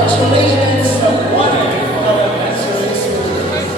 Congratulations to one for the answering student.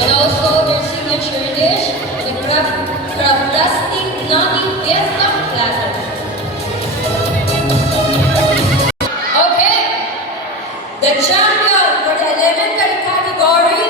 And also their signature dish, the Craftastic Nutty Fiesta Platter. Okay, the champion for the elementary category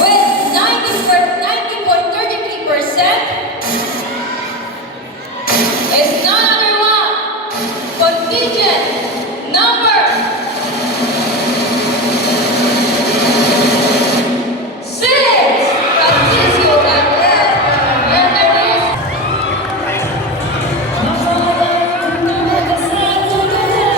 with 90.33% is none other one, contingent number 6, Francisco Raquel Hernandez.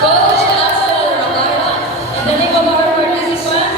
Coach Axel Ragala, in the name of our participants,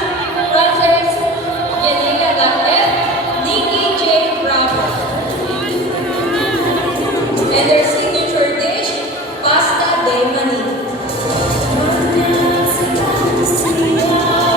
Francis Yanega Daquet, Nikki J. Bravo. And their signature dish, pasta de mani.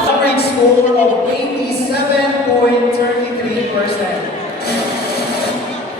Average score of 87.33%.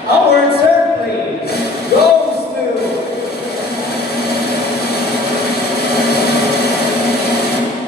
Our third place goes to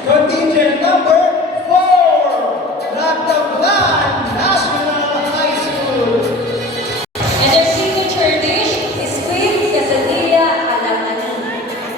contingent number 4, Lactablan National High School. And their signature dish is squid quesadilla alang ani.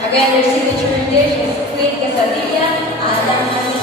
Again, their signature dish is squid quesadilla alang ani.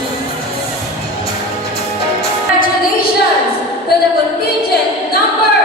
Congratulations to the contingent number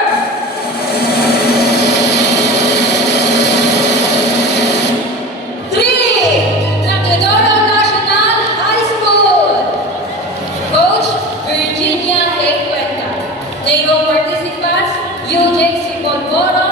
3, Trapedoro National High School. Coach Virginia A. Cuenca. Name of participants, UJ Sipon Moro,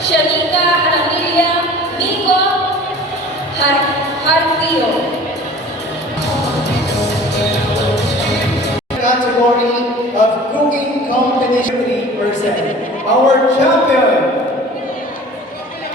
Shanika Aramilia, Miko Harpio. Category of cooking competition 3%. Our champion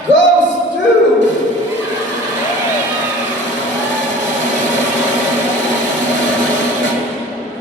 goes to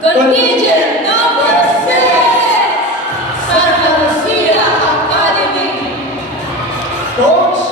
Contingent number 6, Santa Lucia Academy. Coach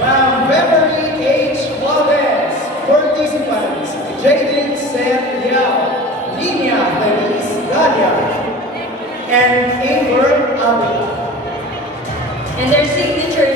Ma'am Beverly H. Valdez. Participants Jaden Seth Liao, Linia Denise Galia, and Ingrid Avila. And their signature